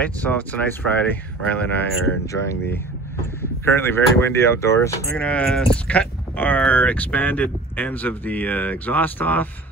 right, so it's a nice Friday. Riley and I are enjoying the currently very windy outdoors. We're gonna cut our expanded ends of the exhaust off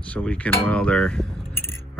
so we can weld our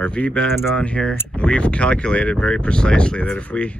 V-band on here. We've calculated very precisely that if we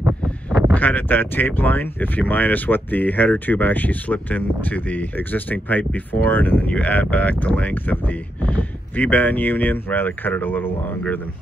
cut at that tape line, if you minus what the header tube actually slipped into the existing pipe before, and then you add back the length of the V-band union, rather cut it a little longer than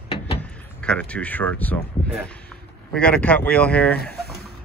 cut it too short. So yeah, we got a cut wheel here.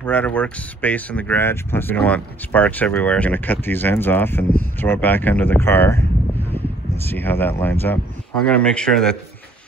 We're at a workspace in the garage, plus we don't want sparks everywhere. I'm gonna cut these ends off and throw it back under the car and see how that lines up. I'm gonna make sure that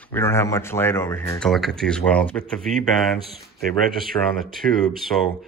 we don't have much light over here to look at these welds. With the V-bands, they register on the tube, so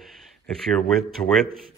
if your width to width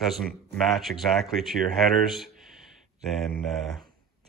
doesn't match exactly to your headers, then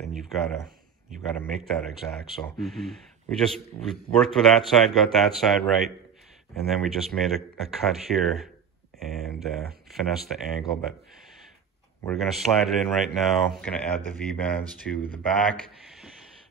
you've got to make that exact. So we worked with that side, got that side right, and then we just made a cut here and finessed the angle. But we're gonna slide it in right now. Gonna add the V-bands to the back.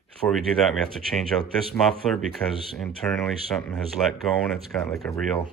Before we do that, we have to change out this muffler because internally something has let go and it's got like a real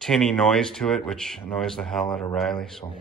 tinny noise to it, which annoys the hell out of Riley. So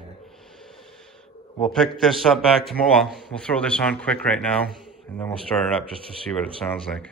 we'll pick this up back tomorrow. Well, we'll throw this on quick right now and then we'll start it up just to see what it sounds like.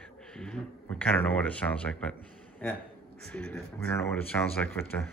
We kind of know what it sounds like, but yeah, see the difference. We don't know what it sounds like with a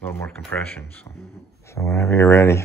little more compression. So whenever you're ready.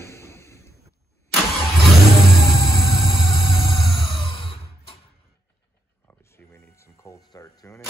Cold start tuning.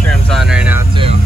Trims on right now too.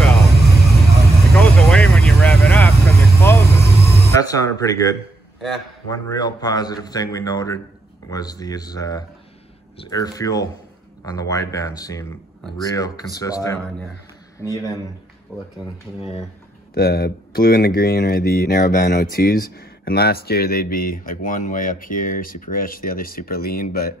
That sounded pretty good. Yeah. One real positive thing we noted was these air fuel on the wideband seemed real consistent. On, yeah. And even looking here, the blue and the green are the narrowband O2s. And last year they'd be like one way up here, super rich, the other super lean, but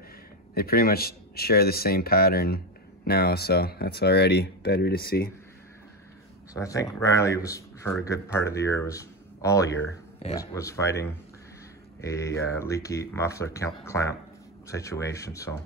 they pretty much share the same pattern now, so that's already better to see. So I think Riley was, for a good part of the year, all year, was fighting a leaky muffler clamp situation. So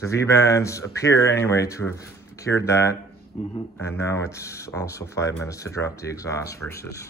the V-bands appear anyway to have cured that, and now it's also 5 minutes to drop the exhaust versus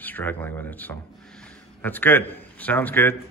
struggling with it. So that's good. Sounds good.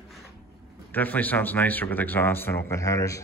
Definitely sounds nicer with exhaust than open headers.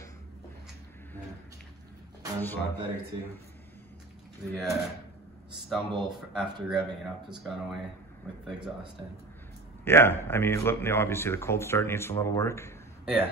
Sounds a lot better too. The stumble after revving it up has gone away with the exhaust in. Yeah, I mean, look, obviously the cold start needs a little work. Yeah.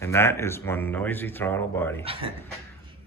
And that is one noisy throttle body.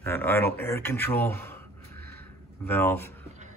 That idle air control valve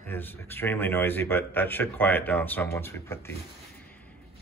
is extremely noisy, but that should quiet down some once we put the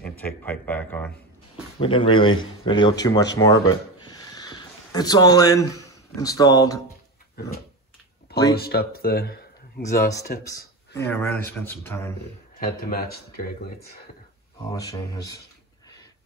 intake pipe back on. We didn't really video too much more, but it's all installed. Polished up the exhaust tips. Yeah, Riley spent some time. Had to match the drag lights. Polishing his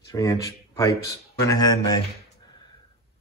3-inch pipes. Went ahead and I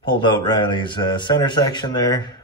pulled out Riley's center section there,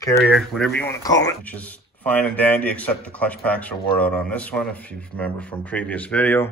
carrier, whatever you want to call it, which is fine and dandy, except the clutch packs are wore out on this one, if you remember from previous video.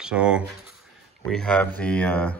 So we have the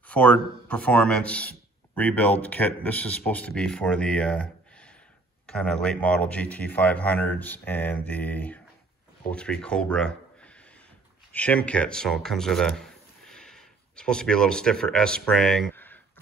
Ford Performance rebuild kit. This is supposed to be for the kind of late model GT 500s and the 03 Cobra shim kit. So it comes with it's supposed to be a little stiffer S-spring,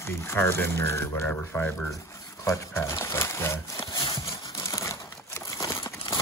the carbon or whatever fiber clutch pack, but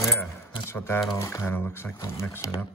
yeah, that's what that all kind of looks like. Don't mix it up.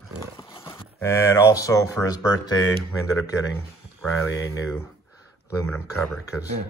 And also for his birthday, we ended up getting Riley a new aluminum cover, because a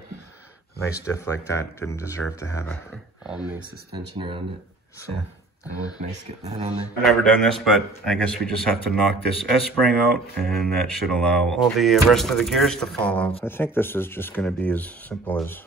nice diff like that didn't deserve to have a all new suspension around it. So it'll look nice getting that on there. I've never done this, but I guess we just have to knock this S-spring out, and that should allow all the rest of the gears to fall out. I think this is just going to be as simple as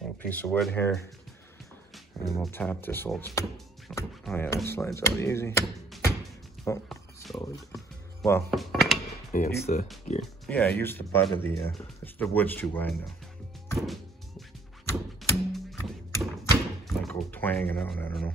a little piece of wood here, and we'll tap this old. Oh yeah, that slides out easy. Oh, solid. Well, against the gear. Yeah, I used the butt of the. The wood's too wide now. Might go twanging out. I don't know.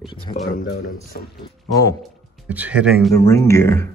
It's bottomed out on something. Oh, it's hitting the ring gear.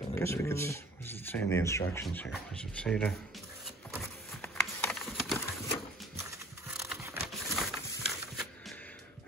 I guess we could. What does it say in the instructions here? Does it say to?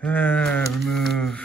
Remove.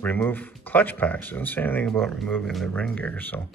Remove clutch packs. It doesn't say anything about removing the ring gear, so.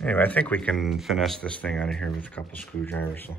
Anyway, I think we can finesse this thing out of here with a couple screwdrivers, so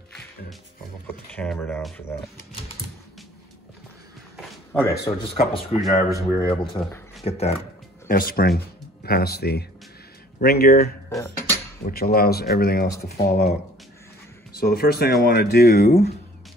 I'm gonna put the camera down for that. Okay, so just a couple screwdrivers and we were able to get that S-spring past the ring gear, which allows everything else to fall out. So the first thing I want to do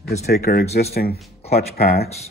is take our existing clutch packs,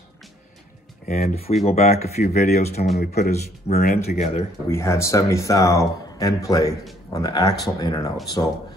and if we go back a few videos to when we put his rear end together, we had 70 thou end play on the axle in and out. So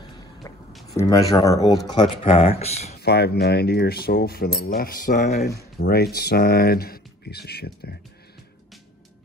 if we measure our old clutch packs, 590 or so for the left side, right side, piece of shit there,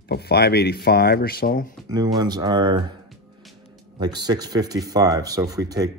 about 585 or so. New ones are like 655. So if we take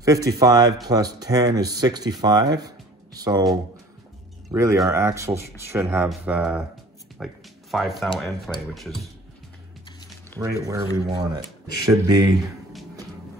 55 plus 10 is 65. So really our axle should have like 5 thou end play, which is right where we want it. It should be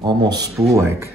almost spool-like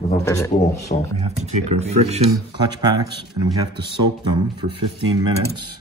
without the spool. So we have to take our friction clutch packs and we have to soak them for 15 minutes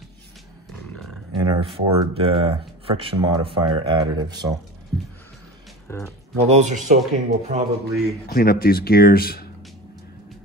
in our Ford friction modifier additive. So while those are soaking, we'll probably clean up these gears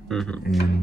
and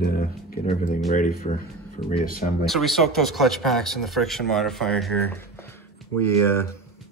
get everything ready for reassembly. So we soaked those clutch packs in the friction modifier here. We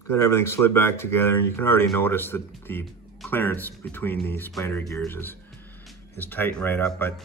got everything slid back together, and you can already notice that the clearance between the spider gears is tight right up. But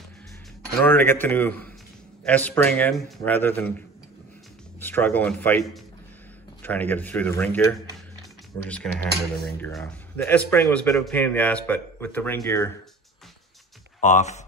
in order to get the new S-spring in, rather than struggle and fight trying to get it through the ring gear, we're just gonna hammer the ring gear off. The S-spring was a bit of a pain in the ass, but with the ring gear off,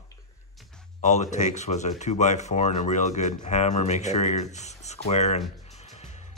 all it takes was a 2x4 and a real good hammer. Make sure you're square, and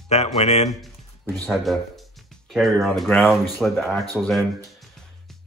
that went in. We just had the carrier on the ground. We slid the axles in,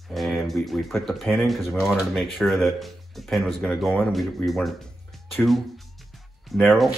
and we put the pin in because we wanted to make sure that the pin was going to go in, and we weren't too narrow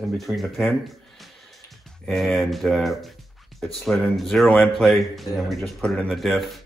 in between the pin. And it slid in 0 end play, and then we just put it in the diff,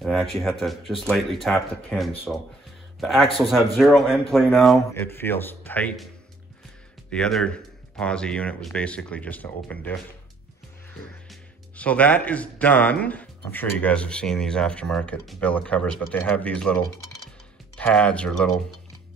and I actually had to just lightly tap the pin. So the axles have 0 end play now. It feels tight. The other posi unit was basically just an open diff. So that is done. I'm sure you guys have seen these aftermarket billet covers, but they have these little pads or little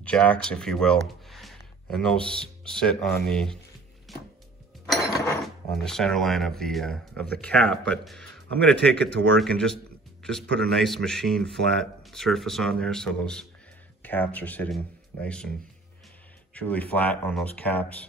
jacks, if you will, and those sit on the center line of the cap. But I'm gonna take it to work and just put a nice machine flat surface on there, so those caps are sitting nice and truly flat on those caps.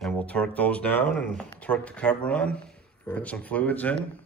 And we'll torque those down and torque the cover on, put some fluids in,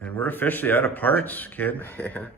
and we're officially out of parts, kid. Yeah.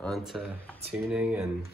On to tuning and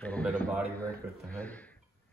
a little bit of body work with the hood.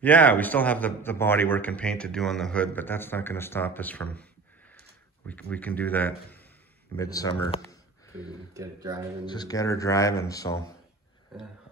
Yeah, we still have the bodywork and paint to do on the hood, but that's not going to stop us from, we can do that midsummer. Get it driving. Just get her driving, so.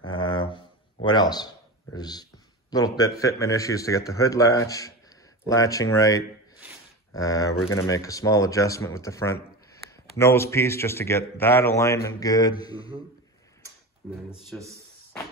Yeah. What else? There's a little bit fitment issues to get the hood latching right. We're going to make a small adjustment with the front nose piece just to get that alignment good. And then it's just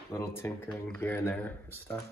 little tinkering here and there stuff.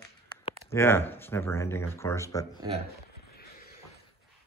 Yeah, it's never ending, of course, but yeah.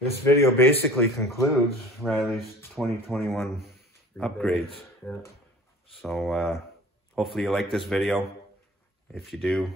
This video basically concludes Riley's 2021 upgrades. Yeah. So hopefully you like this video. If you do,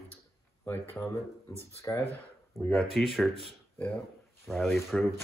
like, comment, and subscribe. We got t-shirts. Yeah. Riley approved.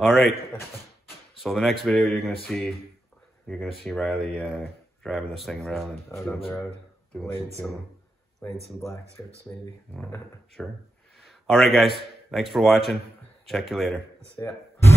All right. So the next video you're gonna see Riley driving this thing around and out on the road, laying some black strips maybe. Sure. All right, guys. Thanks for watching. Check you later. See ya.